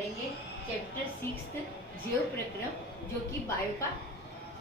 पढ़ेंगे चैप्टर 6 जैव प्रक्रम, जो कि बायो का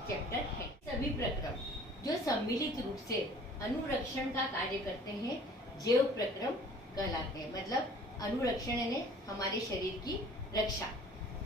चैप्टर है। सभी प्रक्रम जो सम्मिलित रूप से अनुरक्षण का कार्य करते हैं जैव प्रक्रम कहलाते हैं। मतलब अनुरक्षण यानी हमारे शरीर की रक्षा,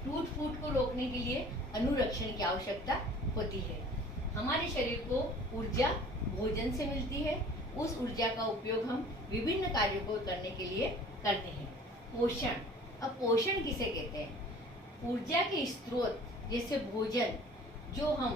टूट फूट को रोकने के लिए अनुरक्षण की आवश्यकता होती है। हमारे शरीर को ऊर्जा भोजन से मिलती है। उस ऊर्जा का उपयोग हम विभिन्न कार्यों को करने के लिए करते हैं। पोषण, अब पोषण किसे कहते हैं? ऊर्जा के स्रोत जैसे भोजन जो हम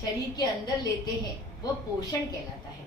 शरीर के अंदर लेते हैं वह पोषण कहलाता है।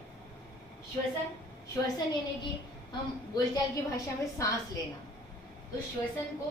श्वसन, श्वसन यानी कि हम बोलचाल की भाषा में सांस लेना। तो श्वसन को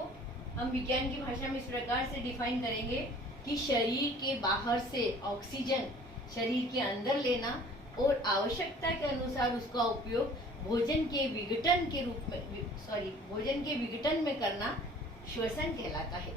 हम विज्ञान की भाषा में इस प्रकार से डिफाइन करेंगे कि शरीर के बाहर से ऑक्सीजन शरीर के अंदर लेना और आवश्यकता के अनुसार उसका उपयोग भोजन के विघटन के रूप में भोजन के विघटन में करना श्वसन कहलाता है।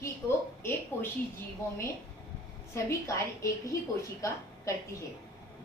कि वो एक कोशी जीवों में सभी कार्य एक ही कोशिका करती है।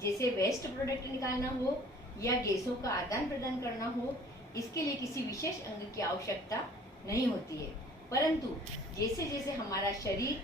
जैसे वेस्ट प्रोडक्ट निकालना हो या गैसों का आदान प्रदान करना हो, इसके लिए किसी विशेष अंग की आवश्यकता नहीं होती है। परंतु जैसे जैसे हमारा शरीर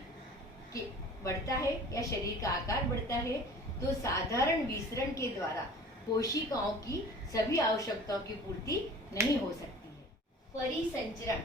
के बढ़ता है या शरीर का आकार बढ़ता है, तो साधारण विसरण के द्वारा कोशिकाओं की सभी आवश्यकताओं की पूर्ति नहीं हो सकती है। परिसंचरण,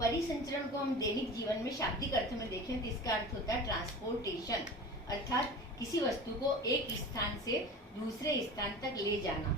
परिसंचरण को हम दैनिक जीवन में शाब्दिक अर्थ में देखें तो इसका अर्थ होता है ट्रांसपोर्टेशन, अर्थात किसी वस्तु को एक स्थान से दूसरे स्थान तक ले जाना।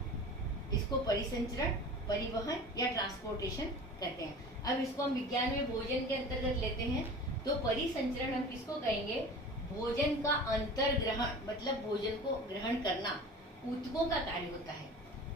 इसको परिसंचरण, परिवहन या ट्रांसपोर्टेशन कहते हैं। अब इसको हम विज्ञान में भोजन के अंतर्गत लेते हैं, तो परिसंचरण हम किसको कहेंगे? भोजन का अंतर्ग्रहण, मतलब भोजन को ग्रहण करना ऊतकों का कार्य होता है।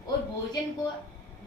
और भोजन को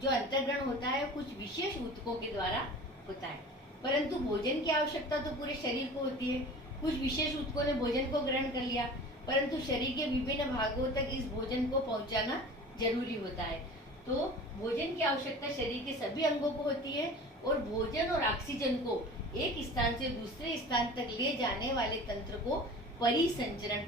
जो अंतर्ग्रहण होता है कुछ विशेष ऊतकों के द्वारा होता है। परंतु भोजन की आवश्यकता तो पूरे शरीर को होती है। कुछ विशेष ऊतकों ने भोजन को ग्रहण कर लिया, परंतु शरीर के विभिन्न भागों तक इस भोजन को पहुंचाना जरूरी होता है। तो भोजन की आवश्यकता शरीर के सभी अंगों को होती है और भोजन और ऑक्सीजन को एक स्थान से दूसरे स्थान तक ले जाने वाले तंत्र को परिसंचरण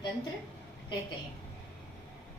तंत्र कहते हैं।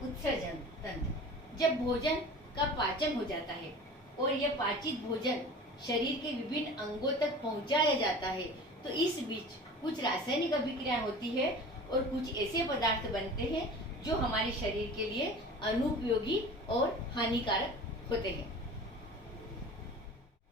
उत्सर्जन तंत्र, जब भोजन का पाचन हो जाता है और यह पाचित भोजन शरीर के विभिन्न अंगों तक पहुंचाया जाता है, तो इस बीच कुछ रासायनिक अभिक्रियाएं होती है और कुछ ऐसे पदार्थ बनते हैं जो हमारे शरीर के लिए अनुपयोगी और हानिकारक होते हैं।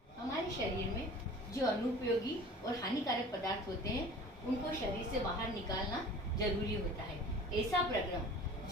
हमारे शरीर में जो अनुपयोगी और हानिकारक पदार्थ होते हैं उनको शरीर से बाहर निकालना जरूरी होता है। ऐसा प्रक्रम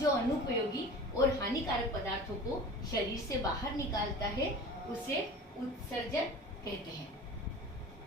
जो अनुपयोगी और हानिकारक पदार्थों को शरीर से बाहर निकालता है उसे उत्सर्जन कहते हैं।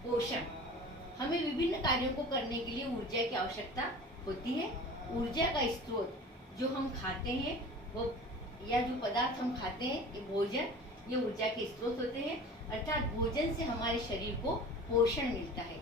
पोषण, हमें विभिन्न कार्यों को करने के लिए ऊर्जा की आवश्यकता होती है। ऊर्जा का स्रोत जो हम खाते हैं वो या जो पदार्थ हम खाते हैं, ये भोजन, ये ऊर्जा के स्रोत होते हैं। अर्थात भोजन से हमारे शरीर को पोषण मिलता है।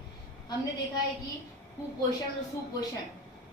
हमने देखा है कि कुपोषण और सुपोषण,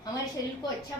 हमारे शरीर को अच्छा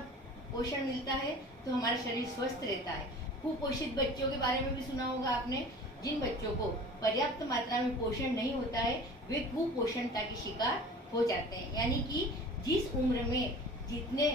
पोषण मिलता है तो हमारा शरीर स्वस्थ रहता है। कुपोषित बच्चों के बारे में भी सुना होगा आपने। जिन बच्चों को पर्याप्त मात्रा में पोषण नहीं होता है वे कुपोषणता के शिकार हो जाते हैं। यानी कि जिस उम्र में जितने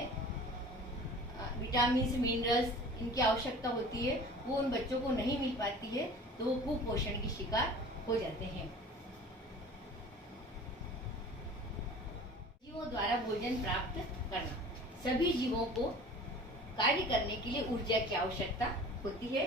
विटामिन मिनरल्स इनकी आवश्यकता होती है वो उन बच्चों को नहीं मिल पाती है, तो वो कुपोषण के शिकार हो जाते हैं। जीवों द्वारा भोजन प्राप्त करना, सभी जीवों को कार्य करने के लिए ऊर्जा की आवश्यकता होती है।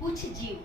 कुछ जीव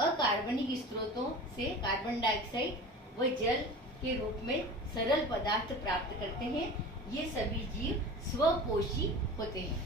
अकार्बनिक स्रोतों से कार्बन डाइऑक्साइड व जल के रूप में सरल पदार्थ प्राप्त करते हैं। ये सभी जीव स्वपोषी होते हैं,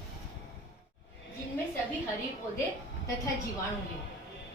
जिनमें सभी हरे पौधे तथा जीवाणु हैं।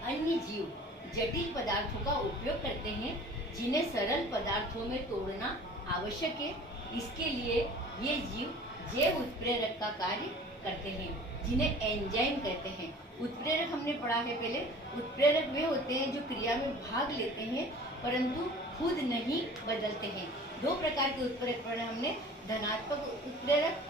अन्य जीव जटिल पदार्थों का उपयोग करते हैं जिन्हें सरल पदार्थों में तोड़ना आवश्यक है। इसके लिए ये जीव जैव उत्प्रेरक का कार्य करते हैं, जिन्हें एंजाइम कहते हैं। उत्प्रेरक हमने पढ़ा है पहले। उत्प्रेरक वे होते हैं जो क्रिया में भाग लेते हैं परंतु खुद नहीं बदलते हैं। दो प्रकार के उत्प्रेरक पढ़े हमने, धनात्मक उत्प्रेरक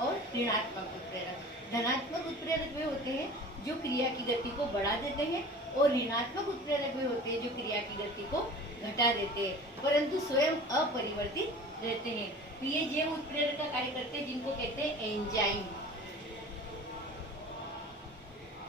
और ऋणात्मक उत्प्रेरक। धनात्मक उत्प्रेरक वे होते हैं जो क्रिया की गति को बढ़ा देते हैं और ऋणात्मक उत्प्रेरक वे होते हैं जो क्रिया की गति को घटा देते हैं परंतु स्वयं अपरिवर्तित रहते हैं। तो ये जैव उत्प्रेरक का कार्य करते हैं जिनको कहते हैं एंजाइम।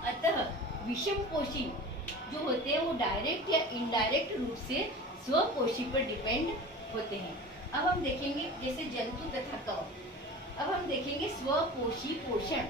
अतः विषमपोषी जो होते हैं वो डायरेक्ट या इनडायरेक्ट रूप से स्वपोषी पर डिपेंड होते हैं। अब हम देखेंगे जैसे जंतु तथा कवक। अब हम देखेंगे स्वपोषी पोषण।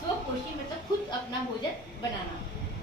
स्वपोषी मतलब खुद अपना भोजन बनाना।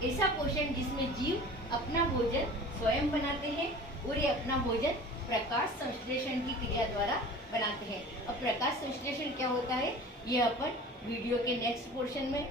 ऐसा पोषण जिसमें जीव अपना भोजन स्वयं बनाते हैं और ये अपना भोजन प्रकाश संश्लेषण की क्रिया द्वारा बनाते हैं। अब प्रकाश संश्लेषण क्या होता है ये अपन वीडियो के नेक्स्ट पोर्शन में,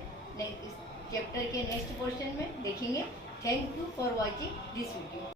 चैप्टर के नेक्स्ट पोर्शन में देखेंगे। Thank you for watching this video.